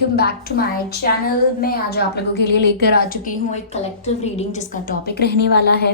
Welcome back to my channel. मैं आज आप लोगों के लिए लेकर आ चुकी हूँ एक कलेक्टिव रीडिंग जिसका टॉपिक रहने वाला है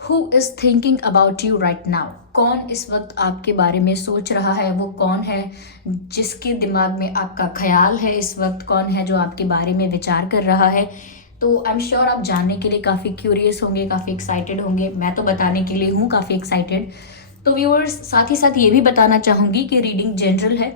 who is thinking about you right now. कौन इस वक्त आपके बारे में सोच रहा है, वो कौन है जिसके दिमाग में आपका ख्याल है इस वक्त, कौन है जो आपके बारे में विचार कर रहा है। तो आई एम श्योर आप जानने के लिए काफ़ी क्यूरियस होंगे, काफ़ी एक्साइटेड होंगे। मैं तो बताने के लिए हूँ काफ़ी एक्साइटेड। तो व्यूअर्स, साथ ही साथ ये भी बताना चाहूँगी कि रीडिंग जनरल है,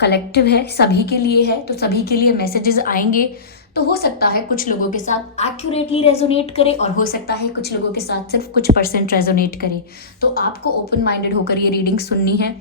कलेक्टिव है, सभी के लिए है। तो सभी के लिए मैसेजेस आएंगे। तो हो सकता है कुछ लोगों के साथ एक्यूरेटली रेजोनेट करे और हो सकता है कुछ लोगों के साथ सिर्फ कुछ परसेंट रेजोनेट करे। तो आपको ओपन माइंडेड होकर ये रीडिंग सुननी है।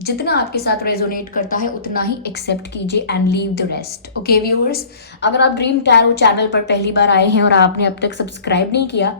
जितना आपके साथ रेजोनेट करता है उतना ही एक्सेप्ट कीजिए and leave the rest. Okay viewers, अगर आप ड्रीम टैरो चैनल पर पहली बार आए हैं और आपने अब तक सब्सक्राइब नहीं किया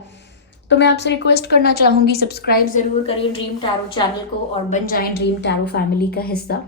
तो मैं आपसे रिक्वेस्ट करना चाहूँगी, सब्सक्राइब ज़रूर करिए ड्रीम टैरो चैनल को और बन जाएं ड्रीम टैरो फैमिली का हिस्सा।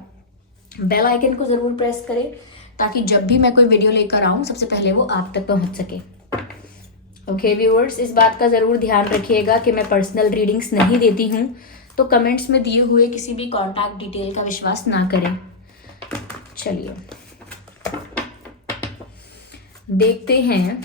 बेल आइकन को ज़रूर प्रेस करें ताकि जब भी मैं कोई वीडियो लेकर आऊँ सबसे पहले वो आप तक पहुँच सके। ओके व्यूअर्स, इस बात का ज़रूर ध्यान रखिएगा कि मैं पर्सनल रीडिंग्स नहीं देती हूँ, तो कमेंट्स में दिए हुए किसी भी कॉन्टैक्ट डिटेल का विश्वास ना करें। चलिए देखते हैं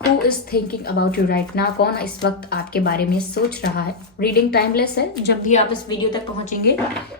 who is thinking about you right now. कौन इस वक्त आपके बारे में सोच रहा है। रीडिंग टाइमलेस है, जब भी आप इस वीडियो तक पहुंचेंगे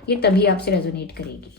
ये तभी आपसे रेजोनेट करेगी।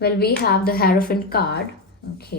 Well, we have the hierophant card, okay,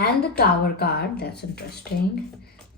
and the tower card, that's interesting.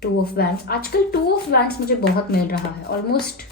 Two of wands, आजकल टू ऑफ वैंड्स मुझे बहुत मिल रहा है। ऑलमोस्ट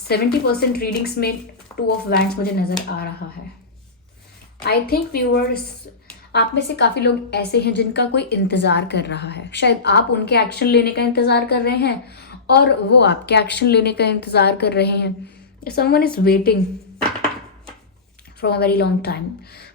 70% रीडिंग्स में टू ऑफ वैंड्स मुझे नज़र आ रहा है। आई थिंक व्यूअर्स, आप में से काफ़ी लोग ऐसे हैं जिनका कोई इंतज़ार कर रहा है। शायद आप उनके एक्शन लेने का इंतज़ार कर रहे हैं और वो आपके एक्शन लेने का इंतज़ार कर रहे हैं। Someone is waiting from a very long time.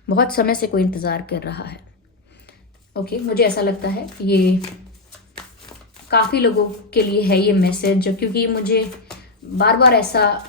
बहुत समय से कोई इंतज़ार कर रहा है। ओके, मुझे ऐसा लगता है ये काफ़ी लोगों के लिए है ये मैसेज, क्योंकि मुझे बार बार ऐसा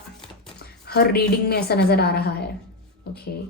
हर रीडिंग में ऐसा नज़र आ रहा है। Okay,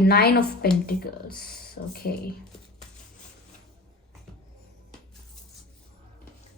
9 of Pentacles, okay.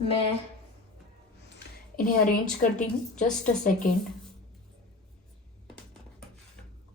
मैं इन्हें अरेंज करती हूँ, जस्ट अ सेकेंड,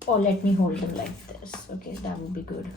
और let me hold them like this. Okay, that would be good.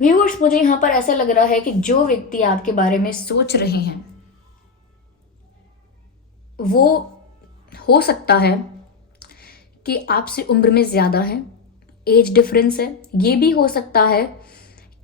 Viewers, मुझे यहाँ पर ऐसा लग रहा है कि जो व्यक्ति आपके बारे में सोच रहे हैं वो हो सकता है कि आपसे उम्र में ज़्यादा है, एज डिफरेंस है। ये भी हो सकता है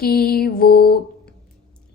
कि वो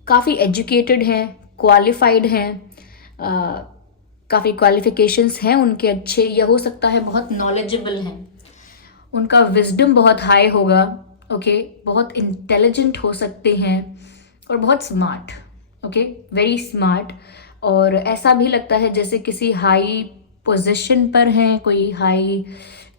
काफ़ी एजुकेटेड हैं, क्वालिफाइड हैं, काफ़ी क्वालिफिकेशंस हैं उनके अच्छे, या हो सकता है बहुत नॉलेजेबल हैं, उनका विजडम बहुत हाई होगा। ओके, बहुत इंटेलिजेंट हो सकते हैं और बहुत स्मार्ट, ओके, वेरी स्मार्ट। और ऐसा भी लगता है जैसे किसी हाई पोजीशन पर हैं, कोई हाई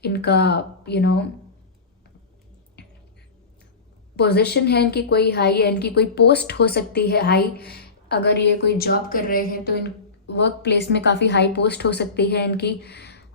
इनका पोजीशन है इनकी, कोई हाई है, इनकी कोई पोस्ट हो सकती है हाई। अगर ये कोई जॉब कर रहे हैं तो इन वर्क प्लेस में काफ़ी हाई पोस्ट हो सकती है इनकी।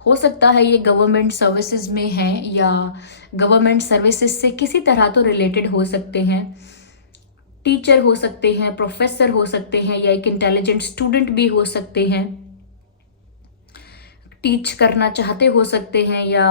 हो सकता है ये गवर्नमेंट सर्विसेज में हैं या गवर्नमेंट सर्विसेज से किसी तरह तो रिलेटेड हो सकते हैं। टीचर हो सकते हैं, प्रोफेसर हो सकते हैं, या एक इंटेलिजेंट स्टूडेंट भी हो सकते हैं, टीच करना चाहते हो सकते हैं या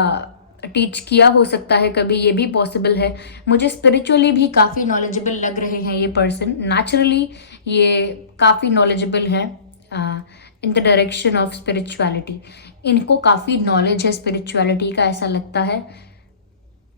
टीच किया हो सकता है कभी, ये भी पॉसिबल है। मुझे स्पिरिचुअली भी काफ़ी नॉलेजेबल लग रहे हैं ये पर्सन। नेचुरली ये काफ़ी नॉलेजेबल है in the direction of spirituality. इनको काफ़ी नॉलेज है स्पिरिचुअलिटी का, ऐसा लगता है।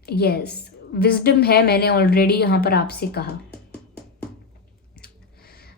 यस, विजडम है, मैंने ऑलरेडी यहाँ पर आपसे कहा।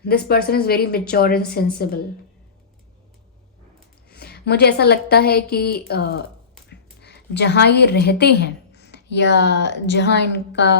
This person is very mature and sensible. मुझे ऐसा लगता है कि जहाँ ये रहते हैं या जहाँ इनका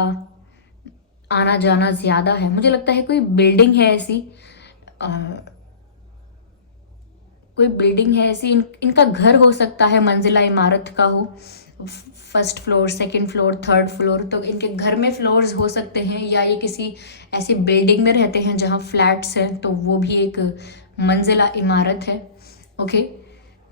आना जाना ज़्यादा है, मुझे लगता है कोई बिल्डिंग है ऐसी, कोई बिल्डिंग है ऐसी, इनका घर हो सकता है, मंजिला इमारत का हो, first floor, second floor, third floor. तो इनके घर में फ्लोर्स हो सकते हैं, या ये किसी ऐसी बिल्डिंग में रहते हैं जहाँ फ्लैट्स हैं, तो वो भी एक मंजिला इमारत है। ओके,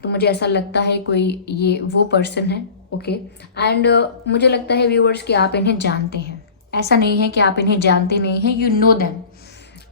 तो मुझे ऐसा लगता है कोई ये वो पर्सन है। ओके, एंड मुझे लगता है व्यूअर्स कि आप इन्हें जानते हैं। ऐसा नहीं है कि आप इन्हें जानते नहीं हैं, यू नो देम।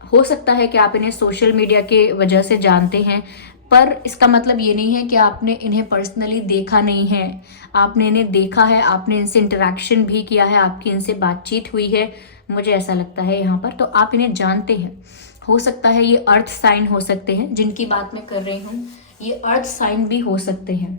हो सकता है कि आप इन्हें सोशल मीडिया के वजह से जानते हैं, पर इसका मतलब ये नहीं है कि आपने इन्हें पर्सनली देखा नहीं है। आपने इन्हें देखा है, आपने इनसे इंटरेक्शन भी किया है, आपकी इनसे बातचीत हुई है, मुझे ऐसा लगता है यहाँ पर। तो आप इन्हें जानते हैं। हो सकता है ये अर्थ साइन हो सकते हैं, जिनकी बात मैं कर रही हूँ ये अर्थ साइन भी हो सकते हैं।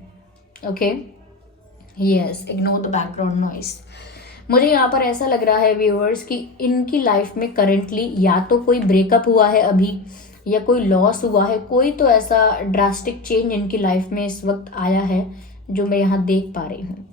Okay, yes, ignore the background noise. मुझे यहाँ पर ऐसा लग रहा है व्यूअर्स कि इनकी लाइफ में करेंटली या तो कोई ब्रेकअप हुआ है अभी, या कोई लॉस हुआ है, कोई तो ऐसा ड्रास्टिक चेंज इनकी लाइफ में इस वक्त आया है जो मैं यहाँ देख पा रही हूँ।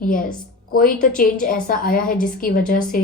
यस, कोई तो चेंज ऐसा आया है जिसकी वजह से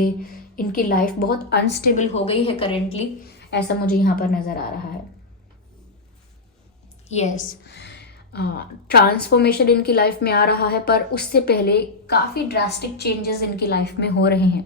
इनकी लाइफ बहुत अनस्टेबल हो गई है करेंटली, ऐसा मुझे यहाँ पर नजर आ रहा है। यस, ट्रांसफॉर्मेशन इनकी लाइफ में आ रहा है, पर उससे पहले काफ़ी ड्रास्टिक चेंजेस इनकी लाइफ में हो रहे हैं।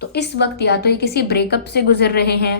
तो इस वक्त या तो ये किसी ब्रेकअप से गुजर रहे हैं,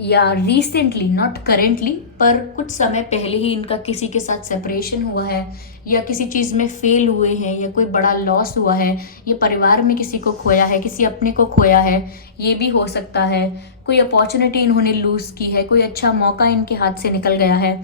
या रिसेंटली, नॉट करेंटली, पर कुछ समय पहले ही इनका किसी के साथ सेपरेशन हुआ है, या किसी चीज़ में फेल हुए हैं, या कोई बड़ा लॉस हुआ है, या परिवार में किसी को खोया है, किसी अपने को खोया है, ये भी हो सकता है। कोई अपॉर्चुनिटी इन्होंने लूज़ की है, कोई अच्छा मौका इनके हाथ से निकल गया है,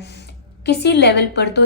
किसी लेवल पर तो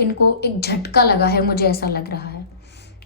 इनको एक झटका लगा है, मुझे ऐसा लग रहा है।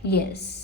यस,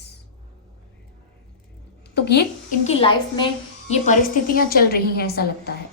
तो ये इनकी लाइफ में ये परिस्थितियां चल रही हैं, ऐसा लगता है।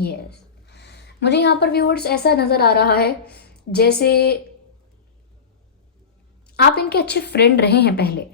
यस, मुझे यहाँ पर व्यूअर्स ऐसा नजर आ रहा है जैसे आप इनके अच्छे फ्रेंड रहे हैं पहले,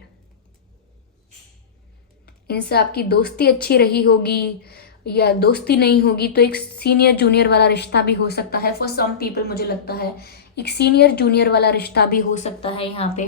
इनसे आपकी दोस्ती अच्छी रही होगी, या दोस्ती नहीं होगी तो एक सीनियर जूनियर वाला रिश्ता भी हो सकता है। फॉर सम पीपल मुझे लगता है एक सीनियर जूनियर वाला रिश्ता भी हो सकता है यहाँ पे।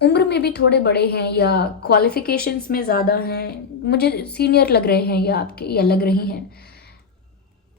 उम्र में भी थोड़े बड़े हैं, या क्वालिफिकेशंस में ज़्यादा हैं, मुझे सीनियर लग रहे हैं, या आपके या लग रही हैं।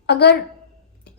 अगर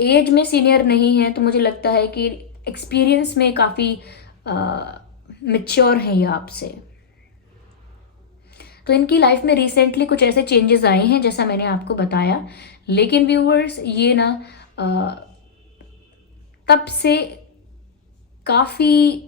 एज में सीनियर नहीं है तो मुझे लगता है कि एक्सपीरियंस में काफ़ी मैच्योर हैं ये आपसे। तो इनकी लाइफ में रिसेंटली कुछ ऐसे चेंजेस आए हैं जैसा मैंने आपको बताया, लेकिन व्यूअर्स ये ना तब से काफ़ी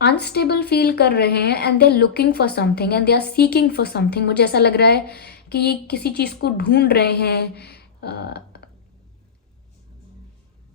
अनस्टेबल फील कर रहे हैं, and they are looking for something and they are seeking for something. मुझे ऐसा लग रहा है कि ये किसी चीज़ को ढूंढ रहे हैं।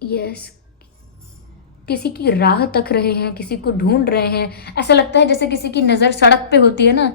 यस, किसी की राह तक रहे हैं, किसी को ढूंढ रहे हैं। ऐसा लगता है जैसे किसी की नज़र सड़क पे होती है ना,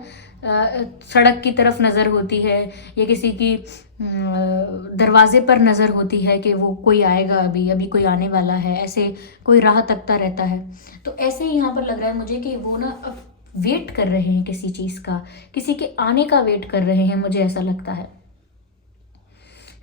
सड़क की तरफ नज़र होती है, या किसी की दरवाजे पर नज़र होती है कि वो कोई आएगा, अभी अभी कोई आने वाला है, ऐसे कोई राह तकता रहता है। तो ऐसे ही यहाँ पर लग रहा है मुझे कि वो ना अब वेट कर रहे हैं किसी चीज़ का, किसी के आने का वेट कर रहे हैं, मुझे ऐसा लगता है।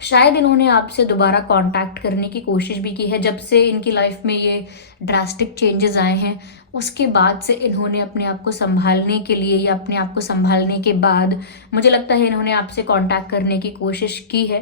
शायद इन्होंने आपसे दोबारा कांटेक्ट करने की कोशिश भी की है। जब से इनकी लाइफ में ये ड्रास्टिक चेंजेस आए हैं उसके बाद से इन्होंने अपने आप को संभालने के लिए, या अपने आप को संभालने के बाद मुझे लगता है इन्होंने आपसे कांटेक्ट करने की कोशिश की है।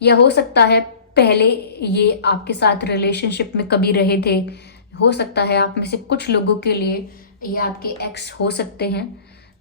या हो सकता है पहले ये आपके साथ रिलेशनशिप में कभी रहे थे। हो सकता है आप में से कुछ लोगों के लिए ये आपके एक्स हो सकते हैं।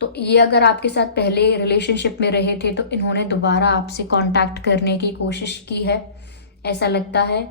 तो ये अगर आपके साथ पहले रिलेशनशिप में रहे थे तो इन्होंने दोबारा आपसे कांटेक्ट करने की कोशिश की है, ऐसा लगता है।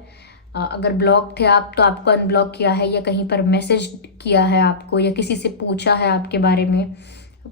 अगर ब्लॉक थे आप तो आपको अनब्लॉक किया है, या कहीं पर मैसेज किया है आपको, या किसी से पूछा है आपके बारे में,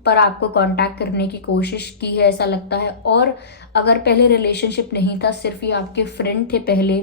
पर आपको कांटेक्ट करने की कोशिश की है, ऐसा लगता है। और अगर पहले रिलेशनशिप नहीं था, सिर्फ ये आपके फ्रेंड थे पहले,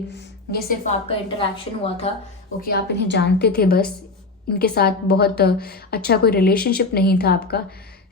ये सिर्फ आपका इंटरेक्शन हुआ था, ओके, आप इन्हें जानते थे बस, इनके साथ बहुत अच्छा कोई रिलेशनशिप नहीं था आपका,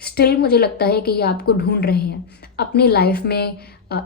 स्टिल मुझे लगता है कि ये आपको ढूंढ रहे हैं अपनी लाइफ में।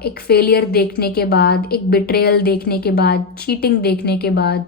एक फेलियर देखने के बाद, एक बिट्रेयल देखने के बाद, चीटिंग देखने के बाद,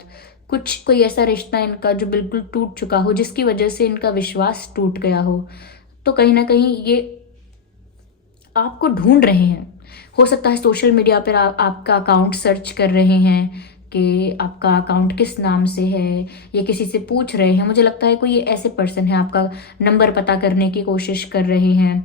कुछ कोई ऐसा रिश्ता इनका जो बिल्कुल टूट चुका हो, जिसकी वजह से इनका विश्वास टूट गया हो, तो कहीं ना कहीं ये आपको ढूंढ रहे हैं। हो सकता है सोशल मीडिया पर आपका अकाउंट सर्च कर रहे हैं कि आपका अकाउंट किस नाम से है, या किसी से पूछ रहे हैं। मुझे लगता है कोई ये ऐसे पर्सन है, आपका नंबर पता करने की कोशिश कर रहे हैं।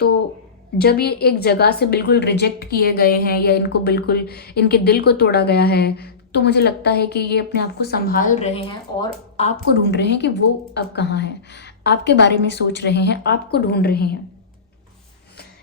तो जब ये एक जगह से बिल्कुल रिजेक्ट किए गए हैं, या इनको बिल्कुल इनके दिल को तोड़ा गया है, तो मुझे लगता है कि ये अपने आप को संभाल रहे हैं और आपको ढूंढ रहे हैं कि वो अब कहाँ हैं, आपके बारे में सोच रहे हैं, आपको ढूंढ रहे हैं,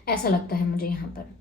ऐसा लगता है मुझे यहाँ पर।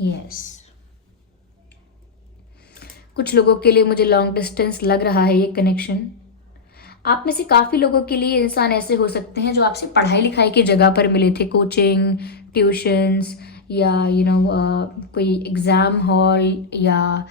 यस, कुछ लोगों के लिए मुझे लॉन्ग डिस्टेंस लग रहा है ये कनेक्शन। आप में से काफ़ी लोगों के लिए इंसान ऐसे हो सकते हैं जो आपसे पढ़ाई लिखाई की जगह पर मिले थे, कोचिंग, ट्यूशन्स, या कोई एग्ज़ाम हॉल, या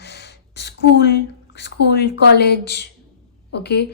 स्कूल स्कूल कॉलेज, ओके,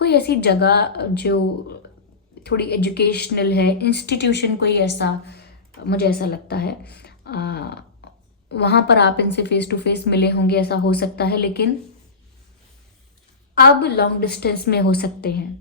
कोई ऐसी जगह जो थोड़ी एजुकेशनल है, इंस्टीट्यूशन कोई ऐसा, मुझे ऐसा लगता है वहाँ पर आप इनसे फेस टू फेस मिले होंगे, ऐसा हो सकता है। लेकिन अब लॉन्ग डिस्टेंस में हो सकते हैं,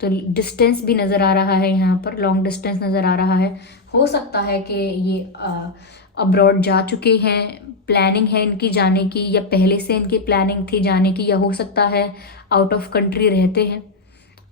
तो डिस्टेंस भी नज़र आ रहा है यहाँ पर, लॉन्ग डिस्टेंस नज़र आ रहा है। हो सकता है कि ये अब्रॉड जा चुके हैं, प्लानिंग है इनकी जाने की, या पहले से इनकी प्लानिंग थी जाने की, या हो सकता है आउट ऑफ कंट्री रहते हैं,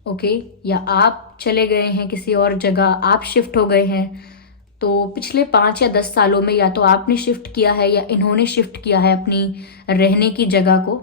ओके, या आप चले गए हैं किसी और जगह, आप शिफ्ट हो गए हैं। तो पिछले 5 या 10 सालों में या तो आपने शिफ्ट किया है या इन्होंने शिफ्ट किया है अपनी रहने की जगह को।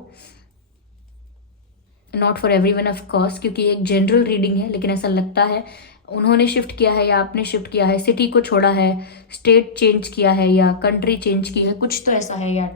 Not for every one of course, क्योंकि एक जनरल रीडिंग है, लेकिन ऐसा लगता है उन्होंने शिफ्ट किया है या आपने शिफ्ट किया है, सिटी को छोड़ा है, स्टेट चेंज किया है या कंट्री चेंज की है, कुछ तो ऐसा है, या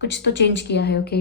कुछ तो चेंज किया है, ओके।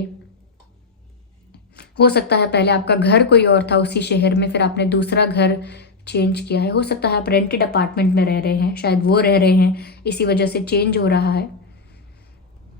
हो सकता है पहले आपका घर कोई और था उसी शहर में, फिर आपने दूसरा घर चेंज किया है। हो सकता है आप रेंटेड अपार्टमेंट में रह रहे हैं, शायद वो रह रहे हैं, इसी वजह से चेंज हो रहा है।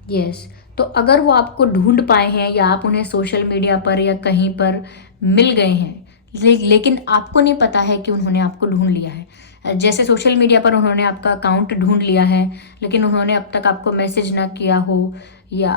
यस, तो अगर वो आपको ढूंढ पाए हैं या आप उन्हें सोशल मीडिया पर या कहीं पर मिल गए हैं, लेकिन आपको नहीं पता है कि उन्होंने आपको ढूंढ लिया है। जैसे सोशल मीडिया पर उन्होंने आपका अकाउंट ढूंढ लिया है, लेकिन उन्होंने अब तक आपको मैसेज ना किया हो, या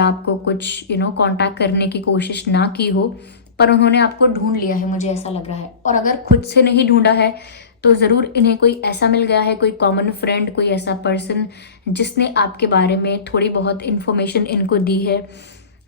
आपको कुछ कांटेक्ट करने की कोशिश ना की हो, पर उन्होंने आपको ढूंढ लिया है, मुझे ऐसा लग रहा है। और अगर खुद से नहीं ढूंढा है तो ज़रूर इन्हें कोई ऐसा मिल गया है, कोई कॉमन फ्रेंड, कोई ऐसा पर्सन जिसने आपके बारे में थोड़ी बहुत इन्फॉर्मेशन इनको दी है।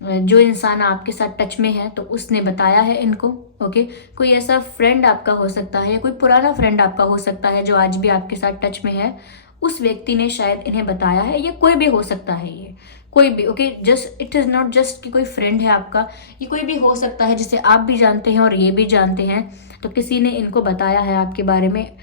जो इंसान आपके साथ टच में है तो उसने बताया है इनको, ओके। कोई ऐसा फ्रेंड आपका हो सकता है, या कोई पुराना फ्रेंड आपका हो सकता है जो आज भी आपके साथ टच में है, उस व्यक्ति ने शायद इन्हें बताया है, या कोई भी हो सकता है, ये कोई भी, okay. Just it is not just कि कोई फ्रेंड है आपका, ये कोई भी हो सकता है जिसे आप भी जानते हैं और ये भी जानते हैं, तो किसी ने इनको बताया है आपके बारे में।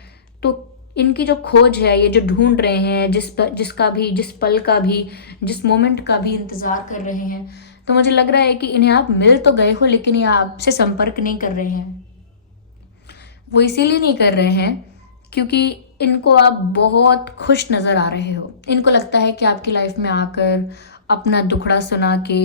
तो इनकी जो खोज है, ये जो ढूंढ रहे हैं, जिस पल का भी, जिस मोमेंट का भी इंतज़ार कर रहे हैं, तो मुझे लग रहा है कि इन्हें आप मिल तो गए हो, लेकिन ये आपसे संपर्क नहीं कर रहे हैं। वो इसीलिए नहीं कर रहे हैं क्योंकि इनको आप बहुत खुश नज़र आ रहे हो। इनको लगता है कि आपकी लाइफ में आकर अपना दुखड़ा सुना के,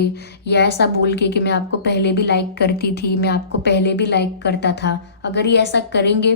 या ऐसा बोल के कि मैं आपको पहले भी लाइक करती थी, मैं आपको पहले भी लाइक करता था, अगर ये ऐसा करेंगे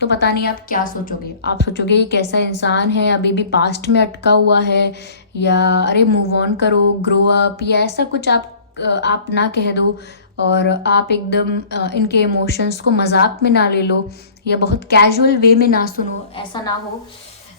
तो पता नहीं आप क्या सोचोगे। आप सोचोगे ये कैसा इंसान है, अभी भी पास्ट में अटका हुआ है, या अरे मूव ऑन करो, ग्रो अप, या ऐसा कुछ आप ना कह दो, और आप एकदम इनके इमोशंस को मजाक में ना ले लो, या बहुत कैजुअल वे में ना सुनो, ऐसा ना हो।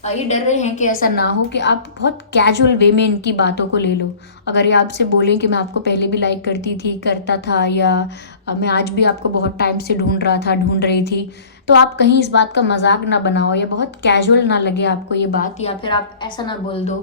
ये डर रहे हैं कि ऐसा ना हो कि आप बहुत कैजुअल वे में इनकी बातों को ले लो। अगर ये आपसे बोलें कि मैं आपको पहले भी लाइक करती थी, करता था, या मैं आज भी आपको बहुत टाइम से ढूंढ रहा था, ढूंढ रही थी, तो आप कहीं इस बात का मजाक ना बनाओ, या बहुत कैजुअल ना लगे आपको ये बात, या फिर आप ऐसा ना बोल दो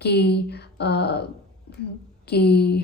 कि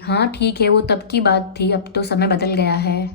हाँ ठीक है, वो तब की बात थी, अब तो समय बदल गया है,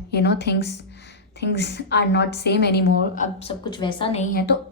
things are not same any more, अब सब कुछ वैसा नहीं है। तो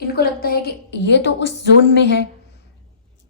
इनको लगता है कि ये तो उस जोन में है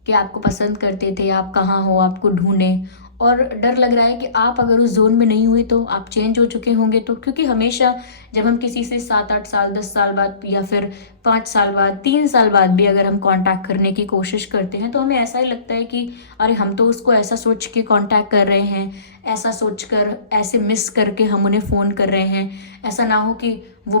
कि आपको पसंद करते थे, आप कहाँ हो, आपको ढूंढें, और डर लग रहा है कि आप अगर उस जोन में नहीं हुई तो आप चेंज हो चुके होंगे। तो क्योंकि हमेशा जब हम किसी से 7-8 साल, 10 साल बाद, या फिर 5 साल बाद, 3 साल बाद भी अगर हम कांटेक्ट करने की कोशिश करते हैं, तो हमें ऐसा ही लगता है कि अरे हम तो उसको ऐसा सोच के कांटेक्ट कर रहे हैं, ऐसा सोचकर, ऐसे मिस करके हम उन्हें फ़ोन कर रहे हैं। ऐसा ना हो कि वो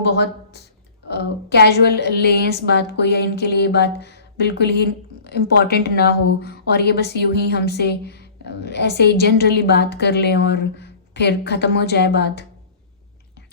बहुत कैजुअल लें इस बात को, या इनके लिए ये बात बिल्कुल ही इम्पॉर्टेंट ना हो, और ये बस यूं ही हमसे ऐसे ही जनरली बात कर लें और फिर ख़त्म हो जाए बात।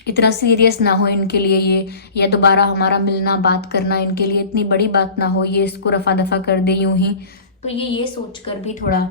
इतना सीरियस ना हो इनके लिए ये, या दोबारा हमारा मिलना, बात करना इनके लिए इतनी बड़ी बात ना हो, ये इसको रफा दफा कर दे यूं ही। तो ये सोच कर भी थोड़ा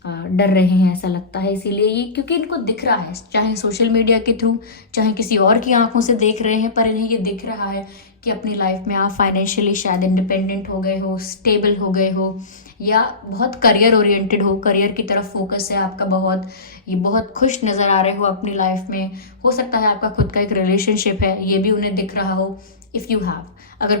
डर रहे हैं, ऐसा लगता है। इसीलिए ये, क्योंकि इनको दिख रहा है, चाहे सोशल मीडिया के थ्रू, चाहे किसी और की आंखों से देख रहे हैं, पर इन्हें ये दिख रहा है कि अपनी लाइफ में आप फाइनेंशियली शायद इंडिपेंडेंट हो गए हो, स्टेबल हो गए हो, या बहुत करियर ओरिएंटेड हो, करियर की तरफ फोकस है आपका बहुत, ये बहुत खुश नज़र आ रहे हो अपनी लाइफ में। हो सकता है आपका खुद का एक रिलेशनशिप है, ये भी उन्हें दिख रहा हो। इफ़ यू हैव, अगर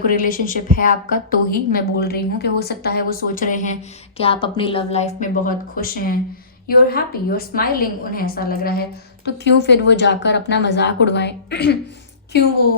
कोई रिलेशनशिप है आपका तो ही मैं बोल रही हूँ कि हो सकता है वो सोच रहे हैं कि आप अपनी लव लाइफ में बहुत खुश हैं, you are happy, you are smiling, उन्हें ऐसा लग रहा है, तो क्यों फिर वो जाकर अपना मजाक उड़वाएं क्यों वो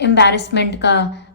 एम्बैरेसमेंट का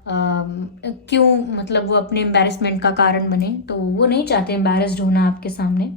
क्यों, मतलब वो अपने एम्बैरेसमेंट का कारण बने, तो वो नहीं चाहते एम्बैरेस्ड होना आपके सामने।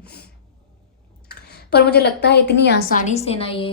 पर मुझे लगता है इतनी आसानी से ना ये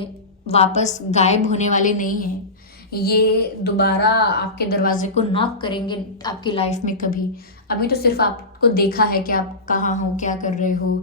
वापस गायब होने वाले नहीं हैं, ये दोबारा आपके दरवाजे को नॉक करेंगे आपकी लाइफ में कभी। अभी तो सिर्फ आपको देखा है कि आप कहाँ हो, क्या कर रहे हो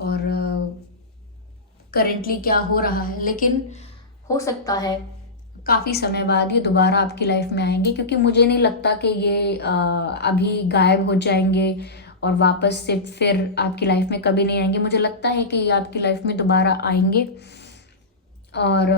और करेंटली क्या हो रहा है, लेकिन हो सकता है काफ़ी समय बाद ये दोबारा आपकी लाइफ में आएंगे, क्योंकि मुझे नहीं लगता कि ये अभी गायब हो जाएंगे और वापस से फिर आपकी लाइफ में कभी नहीं आएंगे। मुझे लगता है कि ये आपकी लाइफ में दोबारा आएंगे और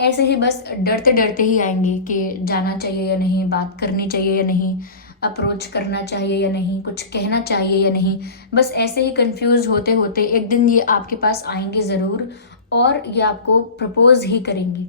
ऐसे ही बस डरते डरते ही आएंगे कि जाना चाहिए या नहीं, बात करनी चाहिए या नहीं, अप्रोच करना चाहिए या नहीं, कुछ कहना चाहिए या नहीं। बस ऐसे ही कंफ्यूज होते होते एक दिन ये आपके पास आएंगे ज़रूर और ये आपको प्रपोज ही करेंगे।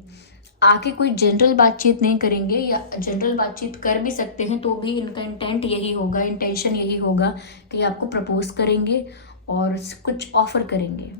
आके कोई जनरल बातचीत नहीं करेंगे, या जनरल बातचीत कर भी सकते हैं तो भी इनका इंटेंट यही होगा, इंटेंशन यही होगा कि आपको प्रपोज करेंगे और कुछ ऑफर करेंगे।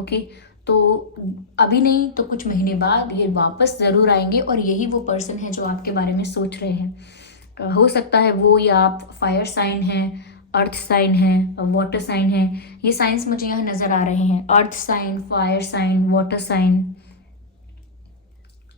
ओके, तो अभी नहीं तो कुछ महीने बाद ये वापस ज़रूर आएंगे और यही वो पर्सन है जो आपके बारे में सोच रहे हैं। हो सकता है वो या आप फायर साइन हैं, अर्थ साइन है, वाटर साइन है। ये साइंस मुझे यहाँ नज़र आ रहे हैं, earth sign, fire sign, water sign.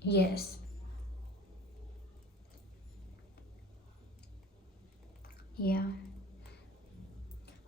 Yes, या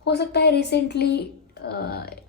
हो सकता है रिसेंटली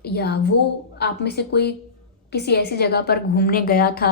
या वो आप में से कोई किसी ऐसी जगह पर घूमने गया था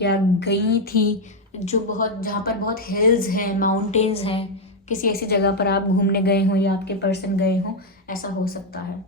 या गई थी जो बहुत, जहाँ पर बहुत हिल्स हैं, माउंटेन्स हैं, किसी ऐसी जगह पर आप घूमने गए हों या आपके पर्सन गए हों, ऐसा हो सकता है।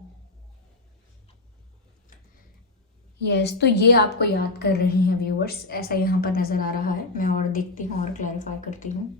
यस, तो ये आपको याद कर रही हैं व्यूअर्स, ऐसा यहाँ पर नज़र आ रहा है। मैं और देखती हूँ और क्लैरिफाई करती हूँ।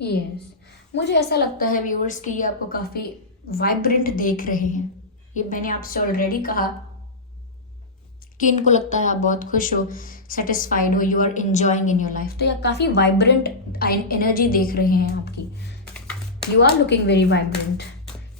यस, मुझे ऐसा लगता है व्यूअर्स कि ये आपको काफ़ी वाइब्रेंट देख रहे हैं। ये मैंने आपसे ऑलरेडी कहा कि इनको लगता है आप बहुत खुश हो, सेटिस्फाइड हो, you are enjoying in your life. तो ये काफ़ी वाइब्रेंट एनर्जी देख रहे हैं आपकी। You are looking very vibrant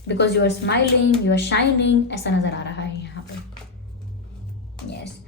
because you are smiling, you are shining, ऐसा नज़र आ रहा है यहाँ पर। यस,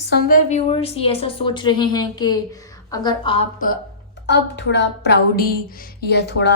समवेयर व्यूअर्स ये ऐसा सोच रहे हैं कि अगर आप अब थोड़ा प्राउडी या थोड़ा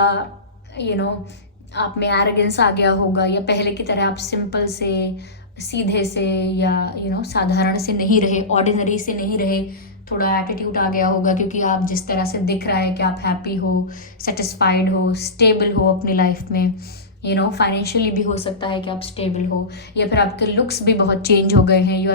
आप में एरोगेंस आ गया होगा, या पहले की तरह आप सिंपल से, सीधे से या साधारण से नहीं रहे, ऑर्डिनरी से नहीं रहे, थोड़ा एटीट्यूड आ गया होगा, क्योंकि आप जिस तरह से दिख रहा है कि आप हैप्पी हो, सेटिस्फाइड हो, स्टेबल हो अपनी लाइफ में, फाइनेंशियली भी हो सकता है कि आप स्टेबल हो, या फिर आपके लुक्स भी बहुत चेंज हो गए हैं, you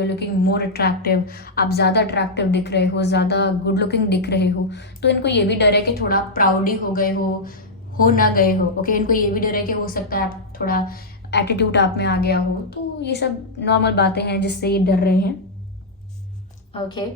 are looking more attractive, आप ज़्यादा अट्रैक्टिव दिख रहे हो, ज़्यादा गुड लुकिंग दिख रहे हो। तो इनको ये भी डर है कि थोड़ा प्राउडी हो गए हो ना गए हो। ओके, इनको ये भी डर है कि हो सकता है आप थोड़ा एटीट्यूड आप में आ गया हो। तो ये सब नॉर्मल बातें हैं जिससे ये डर रहे हैं। ओके,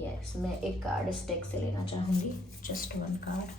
यस, मैं एक कार्ड इस डेक से लेना चाहूँगी, just one card.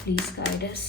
Please guide us.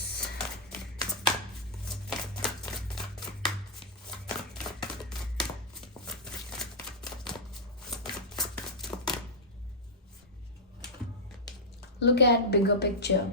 Look at bigger picture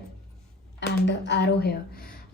and the arrow here.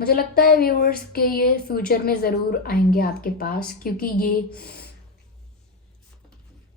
मुझे लगता है व्यूअर्स के ये फ्यूचर में ज़रूर आएंगे आपके पास, क्योंकि ये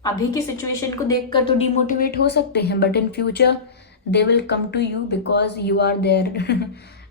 अभी की सिचुएशन को देखकर तो डिमोटिवेट हो सकते हैं, but in future they will come to you because you are their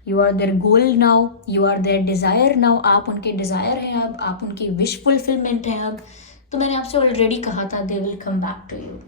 you are their goal now, you are their desire now। आप उनके डिज़ायर हैं अब, आप उनकी विश फुलफिलमेंट हैं अब। तो मैंने आपसे ऑलरेडी कहा था they will come back to you।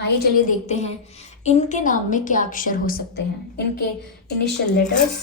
आइए चलिए देखते हैं इनके नाम में क्या अक्षर हो सकते हैं, इनके इनिशियल लेटर्स।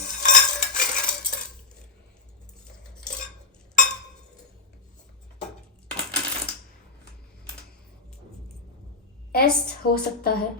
एस हो सकता है,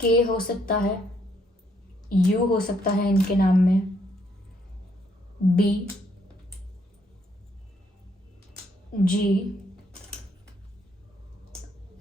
के हो सकता है, यू हो सकता है इनके नाम में, B, G,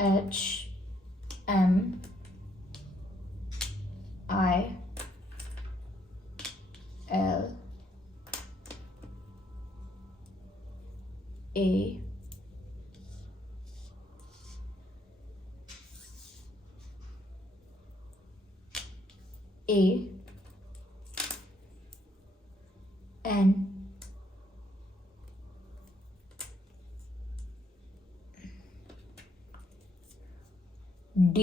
D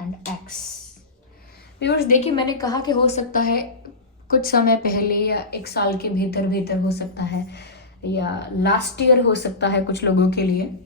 and X। Viewers देखिए, मैंने कहा कि हो सकता है कुछ समय पहले या 1 साल के भीतर भीतर हो सकता है, या लास्ट ईयर हो सकता है कुछ लोगों के लिए।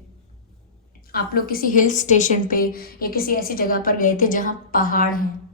आप लोग किसी हिल स्टेशन पे या किसी ऐसी जगह पर गए थे जहाँ पहाड़ हैं,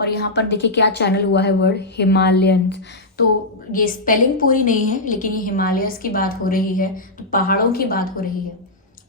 और यहाँ पर देखिए क्या चैनल हुआ है वर्ड हिमालयंस। तो ये स्पेलिंग पूरी नहीं है, लेकिन ये हिमालयस की बात हो रही है, तो पहाड़ों की बात हो रही है।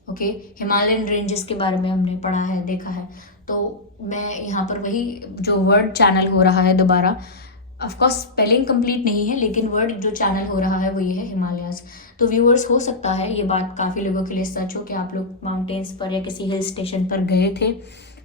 ओके, हिमालयन रेंजेस के बारे में हमने पढ़ा है, देखा है। तो मैं यहाँ पर वही जो वर्ड चैनल हो रहा है दोबारा, ऑफकोर्स स्पेलिंग कंप्लीट नहीं है, लेकिन वर्ड जो चैनल हो रहा है वो ये है हिमालयस। तो व्यूअर्स हो सकता है ये बात काफ़ी लोगों के लिए सच हो कि आप लोग माउंटेन्स पर या किसी हिल स्टेशन पर गए थे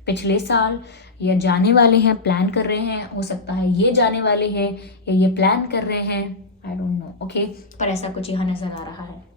पिछले साल, या जाने वाले हैं, प्लान कर रहे हैं। हो सकता है ये जाने वाले हैं या ये प्लान कर रहे हैं, आई डोंट नो। ओके, पर ऐसा कुछ यहाँ नज़र आ रहा है।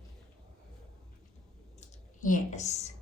यस,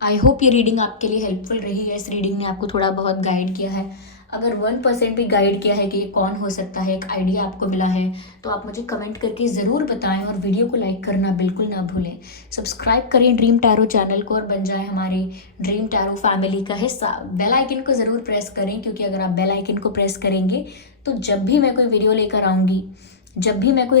आई होप ये रीडिंग आपके लिए हेल्पफुल रही है। इस रीडिंग ने आपको थोड़ा बहुत गाइड किया है। अगर 1% भी गाइड किया है कि ये कौन हो सकता है, एक आइडिया आपको मिला है, तो आप मुझे कमेंट करके ज़रूर बताएं, और वीडियो को लाइक करना बिल्कुल ना भूलें। सब्सक्राइब करें ड्रीम टैरो चैनल को और बन जाएं हमारी ड्रीम टैरो फैमिली का हिस्सा। बेल आइकन को ज़रूर प्रेस करें, क्योंकि अगर आप बेल आइकन को प्रेस करेंगे तो जब भी मैं कोई वीडियो लेकर आऊँगी, जब भी मैं कोई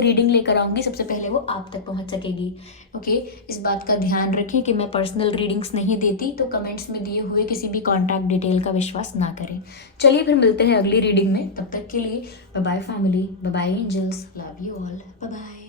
रीडिंग लेकर आऊँगी, सबसे पहले वो आप तक पहुँच सकेगी। ओके, इस बात का ध्यान रखें कि मैं पर्सनल रीडिंग्स नहीं देती, तो कमेंट्स में दिए हुए किसी भी कॉन्टैक्ट डिटेल का विश्वास ना करें। चलिए फिर मिलते हैं अगली रीडिंग में, तब तक के लिए bye bye family, bye bye angels, love you all, bye bye.